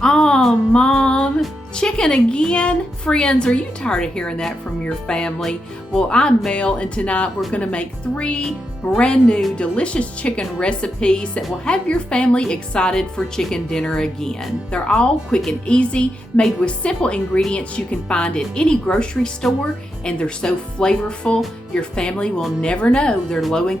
Oh, Mom, chicken again? Friends, are you tired of hearing that from your family? Well, I'm Mel, and tonight we're going to make 3 brand new delicious chicken recipes that will have your family excited for chicken dinner again. They're all quick and easy, made with simple ingredients you can find at any grocery store, and they're so flavorful, your family will never know they're low in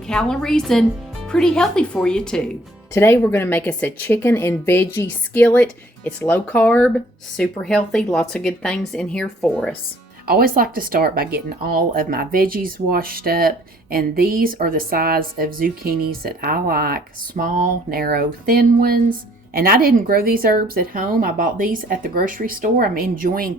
calories and pretty healthy for you too. Today we're going to make us a chicken and veggie skillet. It's low carb, super healthy, lots of good things in here for us. I always like to start by getting all of my veggies washed up, and these are the size of zucchinis that I like, small, narrow, thin ones. And I didn't grow these herbs at home. I bought these at the grocery store. I'm enjoying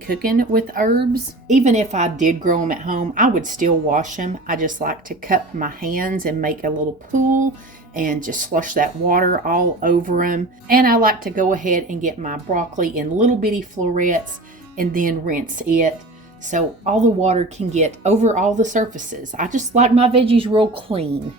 cooking with herbs. Even if I did grow them at home, I would still wash them. I just like to cup my hands and make a little pool and just slush that water all over them. And I like to go ahead and get my broccoli in little bitty florets and then rinse it so all the water can get over all the surfaces. I just like my veggies real clean.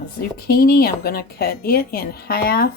Zucchini, I'm going to cut it in half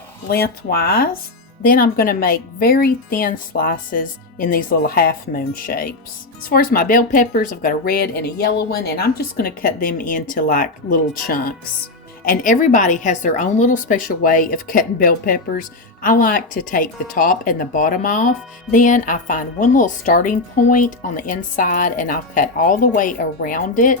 lengthwise. Then I'm going to make very thin slices in these little half moon shapes. As far as my bell peppers, I've got a red and a yellow one, and I'm just going to cut them into like little chunks. And everybody has their own little special way of cutting bell peppers. I like to take the top and the bottom off. Then I find one little starting point on the inside and I'll cut all the way around it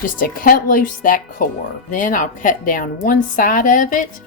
just to cut loose that core. Then I'll cut down one side of it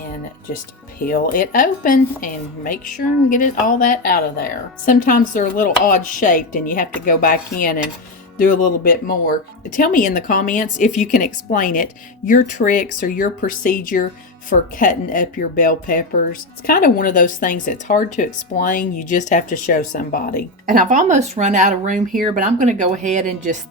and just peel it open and make sure and get all that out of there. Sometimes they're a little odd shaped and you have to go back in and do a little bit more. Tell me in the comments if you can explain it, your tricks or your procedure for cutting up your bell peppers. It's kind of one of those things that's hard to explain. You just have to show somebody. And I've almost run out of room here, but I'm going to go ahead and just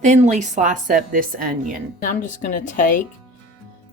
thinly slice up this onion. I'm just going to take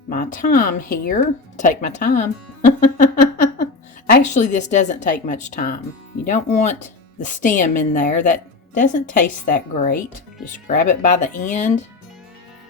my time here. Take my time. Actually, this doesn't take much time. You don't want the stem in there. That doesn't taste that great. Just grab it by the end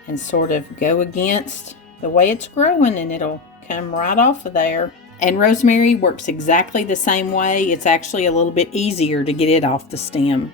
and sort of go against the way it's growing and it'll come right off of there. And rosemary works exactly the same way. It's actually a little bit easier to get it off the stem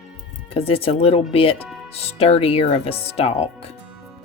because it's a little bit sturdier of a stalk.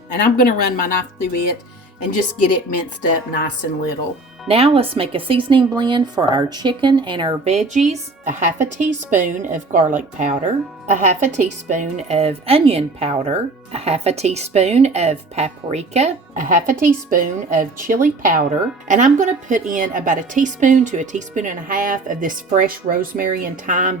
And I'm going to run my knife through it and just get it minced up nice and little. Now let's make a seasoning blend for our chicken and our veggies. A half a teaspoon of garlic powder, a half a teaspoon of onion powder, a half a teaspoon of paprika, a half a teaspoon of chili powder, and I'm going to put in about a teaspoon to a teaspoon and a half of this fresh rosemary and thyme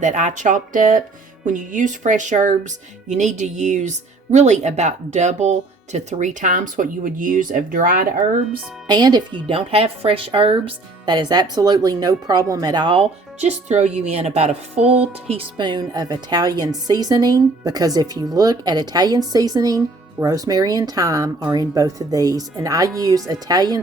that I chopped up. When you use fresh herbs, you need to use really about double to 3 times what you would use of dried herbs. And if you don't have fresh herbs, that is absolutely no problem at all. Just throw you in about a full teaspoon of Italian seasoning, because if you look at Italian seasoning, rosemary and thyme are in both of these, and I use Italian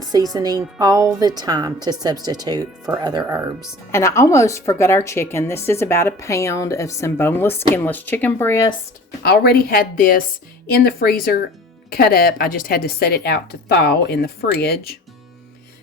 seasoning all the time to substitute for other herbs. And I almost forgot our chicken. This is about a pound of some boneless, skinless chicken breast. I already had this in the freezer cut up. I just had to set it out to thaw in the fridge.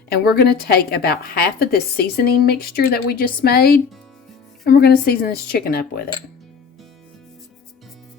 And we're going to take about half of this seasoning mixture that we just made, and we're going to season this chicken up with it.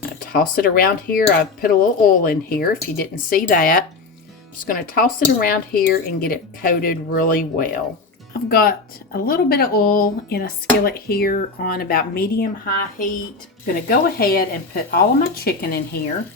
I toss it around here. I've put a little oil in here if you didn't see that. I'm just going to toss it around here and get it coated really well. I've got a little bit of oil in a skillet here on about medium-high heat. I'm going to go ahead and put all of my chicken in here.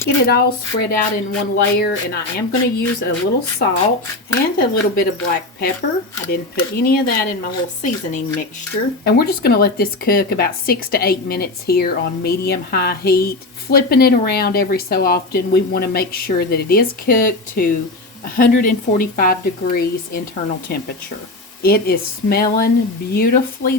Get it all spread out in one layer, and I am going to use a little salt and a little bit of black pepper. I didn't put any of that in my little seasoning mixture. And we're just going to let this cook about 6 to 8 minutes here on medium-high heat. Flipping it around every so often. We want to make sure that it is cooked to 145 degrees internal temperature. It is smelling beautifully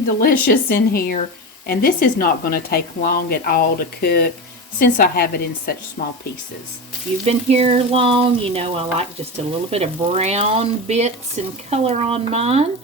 delicious in here, and this is not going to take long at all to cook, since I have it in such small pieces. If you've been here long, you know I like just a little bit of brown bits and color on mine.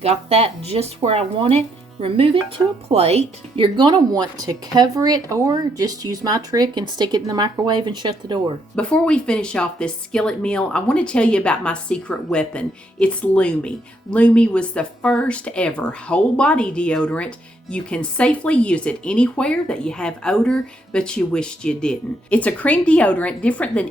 Got that just where I want it. Remove it to a plate. You're going to want to cover it or just use my trick and stick it in the microwave and shut the door. Before we finish off this skillet meal, I want to tell you about my secret weapon. It's Lumi. Lumi was the first ever whole body deodorant. You can safely use it anywhere that you have odor, but you wished you didn't. It's a cream deodorant different than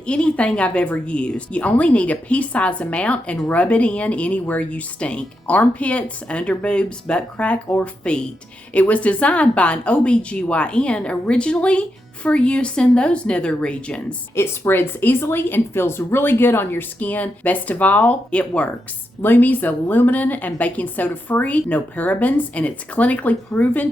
anything I've ever used. You only need a pea-size amount and rub it in anywhere you stink. Armpits, underboobs, butt crack, or feet. It was designed by an OBGYN originally for use in those nether regions. It spreads easily and feels really good on your skin. Best of all, it works. Lumi's aluminum and baking soda free, no parabens, and it's clinically proven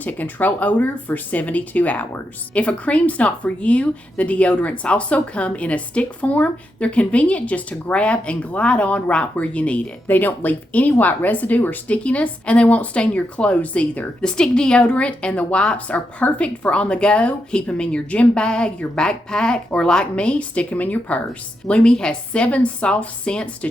to control odor for 72 hours. If a cream's not for you, the deodorants also come in a stick form. They're convenient just to grab and glide on right where you need it. They don't leave any white residue or stickiness, and they won't stain your clothes either. The stick deodorant and the wipes are perfect for on the go. Keep them in your gym bag, your backpack, or like me, stick them in your purse. Lumi has 7 soft scents to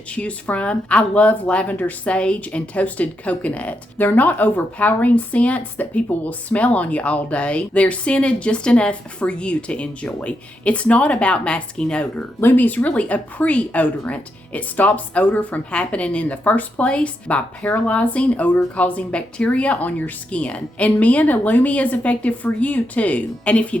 choose from. I love lavender sage and toasted coconut. They're not overpowering scents that people will smell on you all day. They're scented just enough for you to enjoy. It's not about masking odor. Lumi's really a pre-odorant. It stops odor from happening in the first place by paralyzing odor-causing bacteria on your skin. And men, a Lumi is effective for you too. And if you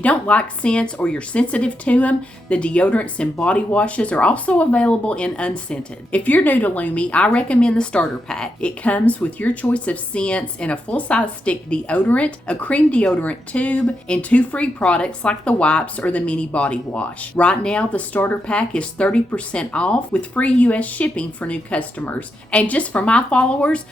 don't like scents or you're sensitive to them, the deodorants and body washes are also available in unscented. If you're new to Lumi, I recommend the starter pack. It comes with your choice of scents in a full-size stick deodorant, a cream deodorant tube, and 2 free products like the wipes or the mini body wash. Right now, the starter pack is 30% off with free U.S. shipping for new customers. And just for my followers,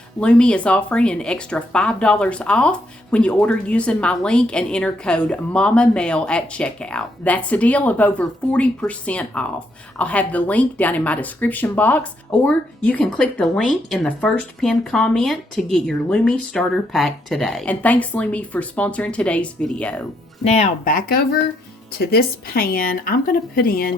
Lumi is offering an extra $5 off when you order using my link and enter code MOMMAMAIL at checkout. That's a deal of over 40% off. I'll have the link down in my description box, or you can click the link in the first pinned comment to get your Lumi starter pack today. And thanks Lumi for sponsoring today's video. Now back over to this pan. I'm going to put in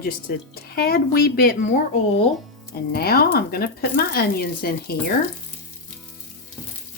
just a tad wee bit more oil. And now I'm going to put my onions in here.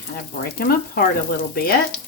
Kind of break them apart a little bit.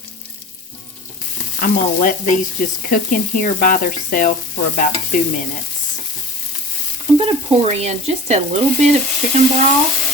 I'm going to let these just cook in here by themselves for about 2 minutes. I'm going to pour in just a little bit of chicken broth.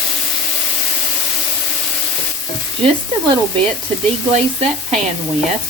Just a little bit to deglaze that pan with.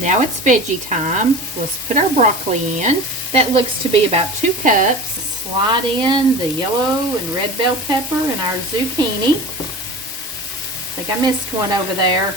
Now it's veggie time. Let's put our broccoli in. That looks to be about 2 cups. Slide in the yellow and red bell pepper and our zucchini. I think I missed one over there.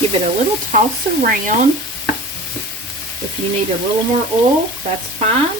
Give it a little toss around. If you need a little more oil, that's fine.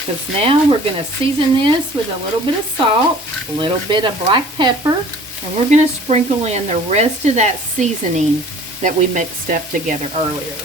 Because now we're going to season this with a little bit of salt, a little bit of black pepper, and we're going to sprinkle in the rest of that seasoning that we mixed up together earlier.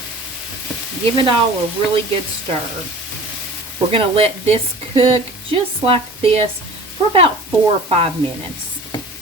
Give it all a really good stir. We're going to let this cook just like this for about 4 or 5 minutes.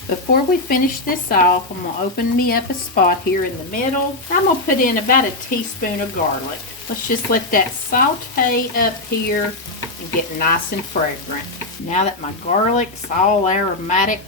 Before we finish this off, I'm going to open me up a spot here in the middle. I'm going to put in about a teaspoon of garlic. Let's just let that saute up here and get nice and fragrant. Now that my garlic's all aromatic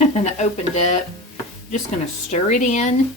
and opened up, I'm just going to stir it in.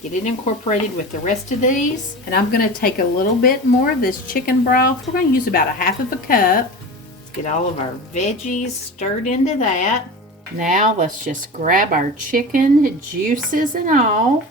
Get it incorporated with the rest of these. And I'm going to take a little bit more of this chicken broth. We're going to use about 1/2 cup. Let's get all of our veggies stirred into that. Now let's just grab our chicken, juices and all,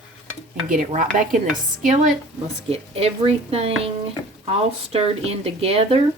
and get it right back in the skillet. Let's get everything all stirred in together.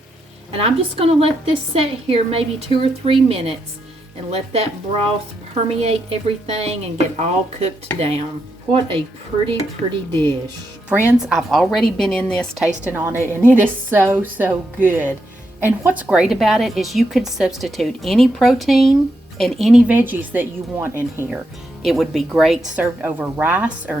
And I'm just going to let this set here maybe 2 or 3 minutes and let that broth permeate everything and get all cooked down. What a pretty, pretty dish. Friends, I've already been in this tasting on it, and it is so, so good. And what's great about it is you could substitute any protein and any veggies that you want in here. It would be great served over rice or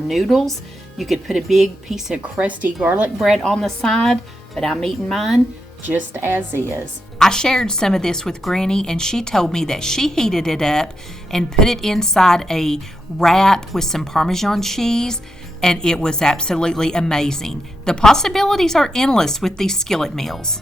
noodles. You could put a big piece of crusty garlic bread on the side, but I'm eating mine just as is. I shared some of this with Granny, and she told me that she heated it up and put it inside a wrap with some Parmesan cheese, and it was absolutely amazing. The possibilities are endless with these skillet meals.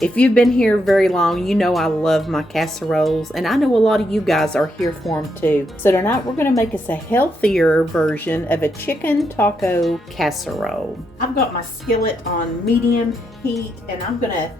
If you've been here very long, you know I love my casseroles, and I know a lot of you guys are here for them too. So tonight we're going to make us a healthier version of a chicken taco casserole. I've got my skillet on medium heat, and I'm going to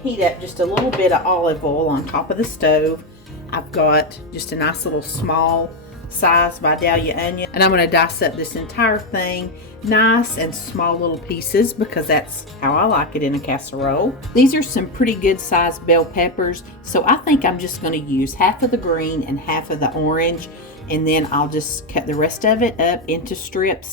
heat up just a little bit of olive oil on top of the stove. I've got just a nice little small size Vidalia onion, and I'm going to dice up this entire thing nice and small little pieces because that's how I like it in a casserole. These are some pretty good sized bell peppers, so I think I'm just going to use half of the green and half of the orange, and then I'll just cut the rest of it up into strips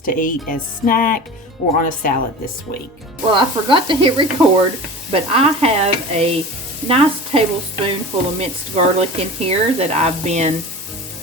to eat as snack or on a salad this week. Well, I forgot to hit record, but I have a nice tablespoonful of minced garlic in here that I've been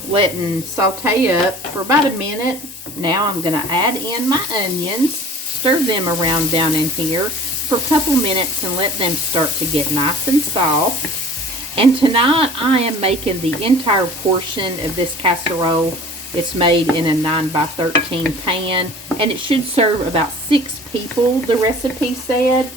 letting saute up for about a minute. Now I'm going to add in my onions, stir them around down in here for a couple minutes and let them start to get nice and soft. And tonight I am making the entire portion of this casserole. It's made in a 9x13 pan, and it should serve about 6 people, the recipe said,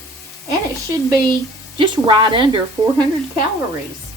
and it should be just right under 400 calories.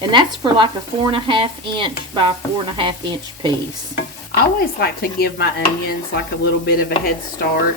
And that's for like a 4.5 inch by 4.5 inch piece. I always like to give my onions like a little bit of a head start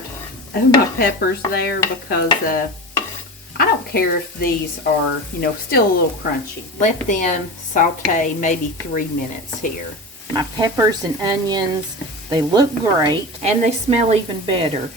of my peppers there because I don't care if these are, still a little crunchy. Let them saute maybe 3 minutes here. My peppers and onions, they look great and they smell even better.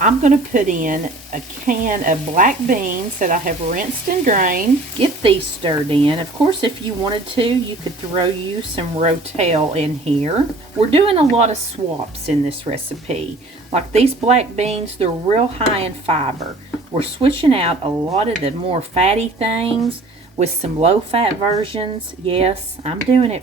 I'm going to put in a can of black beans that I have rinsed and drained. Get these stirred in. Of course, if you wanted to, you could throw you some Rotel in here. We're doing a lot of swaps in this recipe. Like these black beans, they're real high in fiber. We're switching out a lot of the more fatty things with some low-fat versions. Yes, I'm doing it,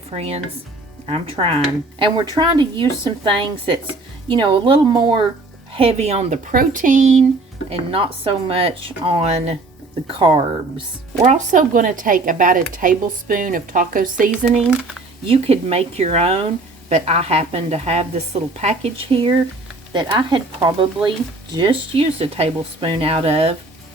friends. I'm trying. And we're trying to use some things that's, a little more heavy on the protein and not so much on the carbs. We're also going to take about a tablespoon of taco seasoning. You could make your own, but I happen to have this little package here that I had probably just used a tablespoon out of,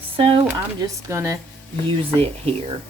so I'm just going to use it here.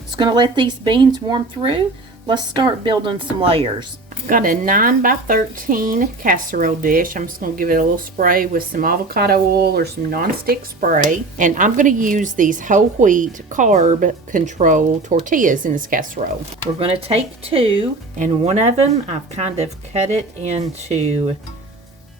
Just going to let these beans warm through. Let's start building some layers. Got a 9x13 casserole dish. I'm just going to give it a little spray with some avocado oil or some nonstick spray. And I'm going to use these whole wheat carb control tortillas in this casserole. We're going to take 2, and one of them I've kind of cut it into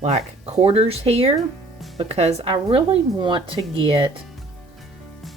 like quarters here because I really want to get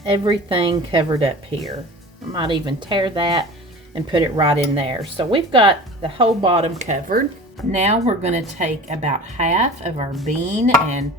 everything covered up here. I might even tear that and put it right in there. So we've got the whole bottom covered. Now we're going to take about half of our bean and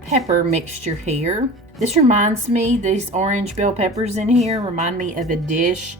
pepper mixture here. This reminds me, these orange bell peppers in here remind me of a dish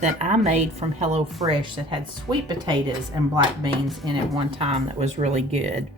that I made from HelloFresh that had sweet potatoes and black beans in it one time that was really good.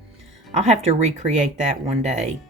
I'll have to recreate that one day.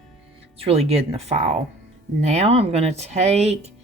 It's really good in the fall. Now I'm going to take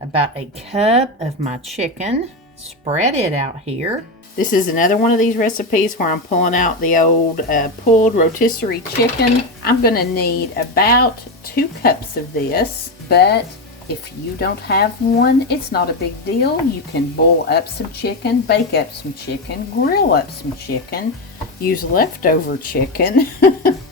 about a cup of my chicken, spread it out here. This is another one of these recipes where I'm pulling out the old pulled rotisserie chicken. I'm going to need about 2 cups of this, but if you don't have one, it's not a big deal. You can boil up some chicken, bake up some chicken, grill up some chicken, use leftover chicken.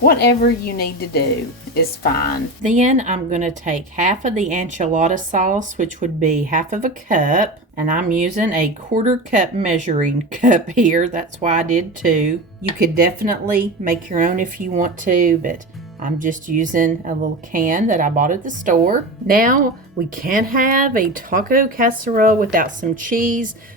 Whatever you need to do is fine. Then I'm going to take half of the enchilada sauce, which would be half of a cup. And I'm using a 1/4 cup measuring cup here. That's why I did 2. You could definitely make your own if you want to, but I'm just using a little can that I bought at the store. Now, we can't have a taco casserole without some cheese,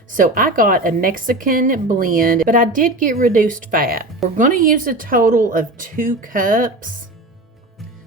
so I got a Mexican blend, but I did get reduced fat. We're going to use a total of 2 cups.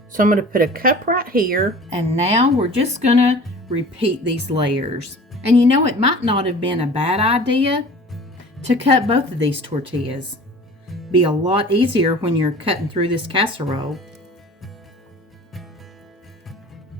So I'm going to put a cup right here, and now we're just going to repeat these layers. And it might not have been a bad idea to cut both of these tortillas. Be a lot easier when you're cutting through this casserole.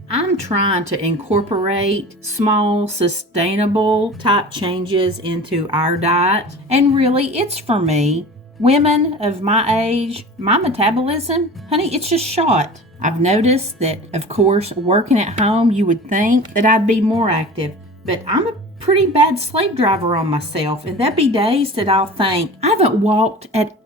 I'm trying to incorporate small, sustainable type changes into our diet, and really it's for me. Women of my age, my metabolism, honey, it's just shot. I've noticed that, of course, working at home, you would think that I'd be more active, but I'm a pretty bad slave driver on myself, and there'd be days that I'll think, I haven't walked at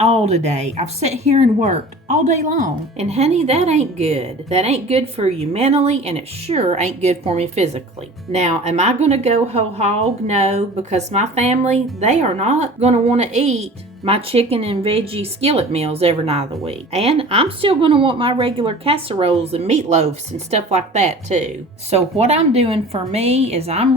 all today. I've sat here and worked all day long. And honey, that ain't good. That ain't good for you mentally, and it sure ain't good for me physically. Now, am I going to go whole hog? No, because my family, they are not going to want to eat my chicken and veggie skillet meals every night of the week. And I'm still going to want my regular casseroles and meatloafs and stuff like that too. So what I'm doing for me is I'm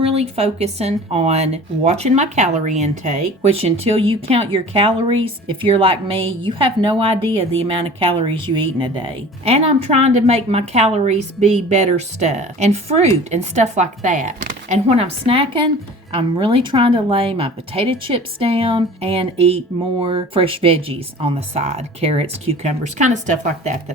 really focusing on watching my calorie intake, which until you count your calories, if you're like me, you have no idea the amount of calories you eat in a day. And I'm trying to make my calories be better stuff and fruit and stuff like that. And when I'm snacking, I'm really trying to lay my potato chips down and eat more fresh veggies on the side. Carrots, cucumbers, kind of stuff like that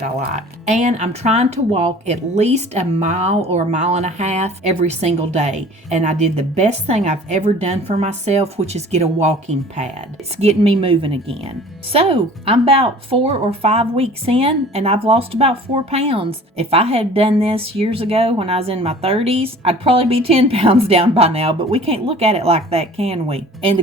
I like. And I'm trying to walk at least a mile or a mile and a half every single day. And I did the best thing I've ever done for myself, which is get a walking pad. It's getting me moving again. So I'm about 4 or 5 weeks in, and I've lost about 4 pounds. If I had done this years ago when I was in my 30s, I'd probably be 10 pounds down by now, but we can't look at it like that, can we? And the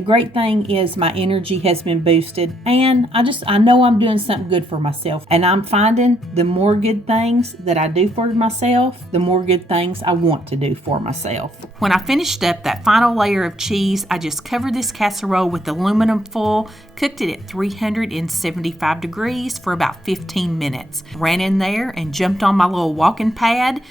great thing is my energy has been boosted, and I know I'm doing something good for myself, and I'm finding the more good things that I do for myself, the more good things I want to do for myself. When I finished up that final layer of cheese, I just covered this casserole with aluminum foil, cooked it at 375 degrees for about 15 minutes. Ran in there and jumped on my little walking pad.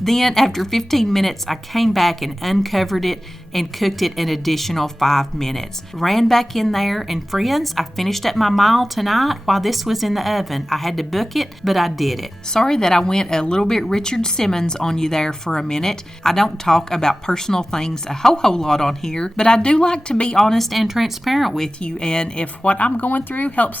Then after 15 minutes, I came back and uncovered it and cooked it an additional 5 minutes. Ran back in there, and friends, I finished up my mile tonight while this was in the oven. I had to book it, but I did it. Sorry that I went a little bit Richard Simmons on you there for a minute. I don't talk about personal things a whole lot on here, but I do like to be honest and transparent with you, and if what I'm going through helps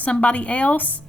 somebody else,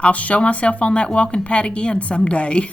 I'll show myself on that walking pad again someday.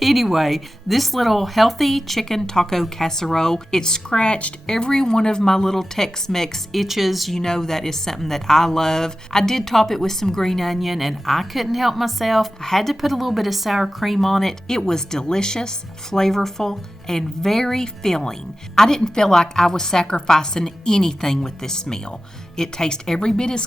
Anyway, this little healthy chicken taco casserole, it scratched every one of my little Tex-Mex itches. You know that is something that I love. I did top it with some green onion, and I couldn't help myself. I had to put a little bit of sour cream on it. It was delicious, flavorful, and very filling. I didn't feel like I was sacrificing anything with this meal. It tastes every bit as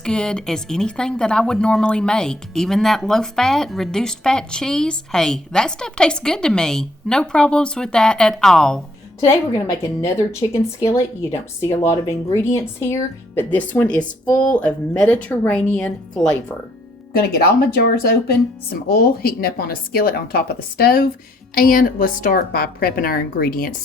good as anything that I would normally make. Even that low-fat, reduced-fat cheese, hey, that stuff tastes good to me. No problems with that at all. Today we're going to make another chicken skillet. You don't see a lot of ingredients here, but this one is full of Mediterranean flavor. I'm going to get all my jars open, some oil heating up on a skillet on top of the stove, and let's start by prepping our ingredients.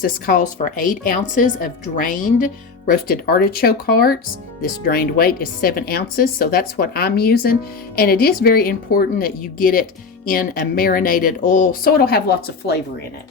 This calls for 8 ounces of drained roasted artichoke hearts. This drained weight is 7 ounces, so that's what I'm using. And it is very important that you get it in a marinated oil so it'll have lots of flavor in it.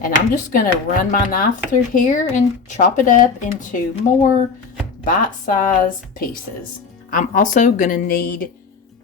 And I'm just going to run my knife through here and chop it up into more bite-sized pieces. I'm also going to need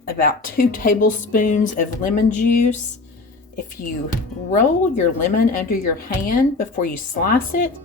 about 2 tablespoons of lemon juice. If you roll your lemon under your hand before you slice it,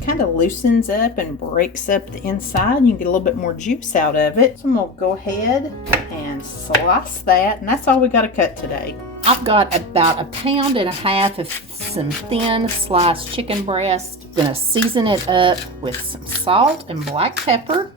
kind of loosens up and breaks up the inside. You can get a little bit more juice out of it. So I'm going to go ahead and slice that, and that's all we got to cut today. I've got about 1.5 pounds of some thin sliced chicken breast. I'm going to season it up with some salt and black pepper.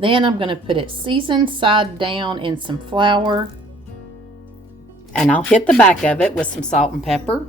Then I'm going to put it seasoned side down in some flour, and I'll hit the back of it with some salt and pepper.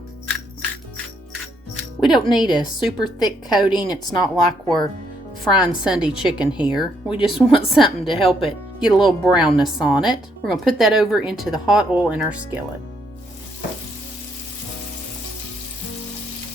We don't need a super thick coating. It's not like we're frying Sunday chicken here. We just want something to help it get a little brownness on it. We're going to put that over into the hot oil in our skillet.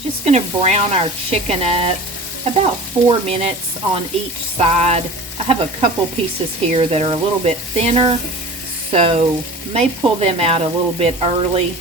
Just going to brown our chicken up about 4 minutes on each side. I have a couple pieces here that are a little bit thinner, so may pull them out a little bit early.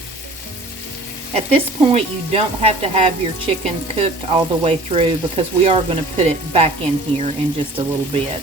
At this point, you don't have to have your chicken cooked all the way through because we are going to put it back in here in just a little bit.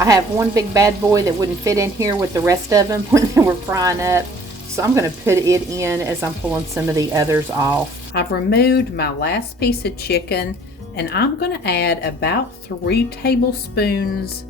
I have one big bad boy that wouldn't fit in here with the rest of them when they were frying up, so I'm going to put it in as I'm pulling some of the others off. I've removed my last piece of chicken, and I'm going to add about 3 tablespoons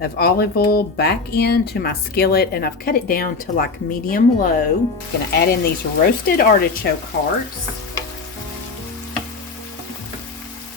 of olive oil back into my skillet, and I've cut it down to like medium low. I'm gonna add in these roasted artichoke hearts.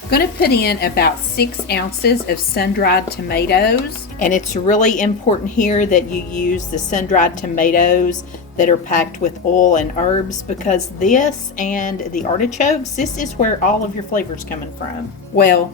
I'm gonna put in about 6 ounces of sun-dried tomatoes, and it's really important here that you use the sun-dried tomatoes that are packed with oil and herbs, because this and the artichokes, this is where all of your flavors coming from. Well,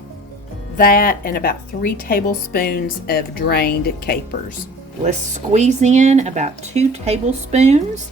that and about 3 tablespoons of drained capers. Let's squeeze in about 2 tablespoons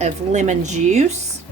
of lemon juice.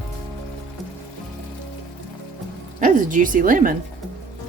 That is a juicy lemon.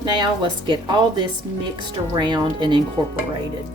Now let's get all this mixed around and incorporated.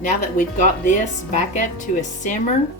Now that we've got this back up to a simmer,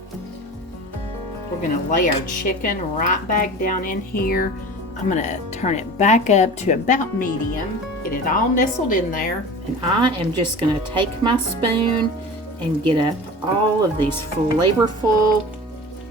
we're gonna lay our chicken right back down in here. I'm gonna turn it back up to about medium, get it all nestled in there, and I am just gonna take my spoon and get up all of these flavorful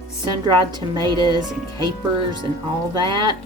sun-dried tomatoes and capers and all that,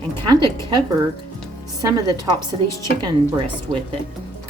and kind of cover some of the tops of these chicken breasts with it.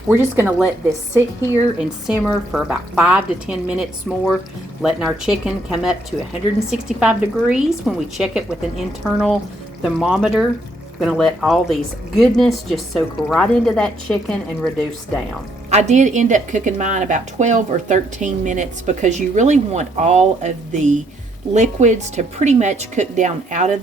We're just gonna let this sit here and simmer for about 5 to 10 minutes more, letting our chicken come up to 165 degrees when we check it with an internal thermometer. I'm gonna let all these goodness just soak right into that chicken and reduce down. I did end up cooking mine about 12 or 13 minutes because you really want all of the liquids to pretty much cook down out of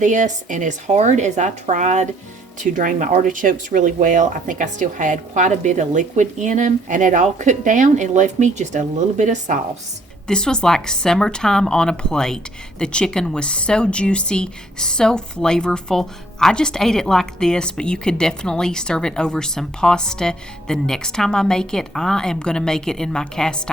this, and as hard as I tried to drain my artichokes really well, I think I still had quite a bit of liquid in them, and it all cooked down and left me just a little bit of sauce. This was like summertime on a plate. The chicken was so juicy, so flavorful. I just ate it like this, but you could definitely serve it over some pasta. The next time I make it, I am going to make it in my cast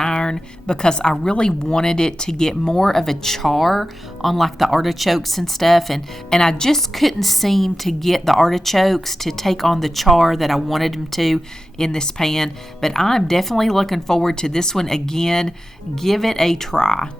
iron because I really wanted it to get more of a char on like the artichokes and stuff. And I just couldn't seem to get the artichokes to take on the char that I wanted them to in this pan. But I'm definitely looking forward to this one again. Give it a try.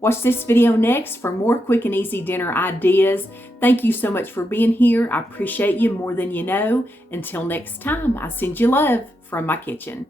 Watch this video next for more quick and easy dinner ideas. Thank you so much for being here. I appreciate you more than you know. Until next time, I send you love from my kitchen.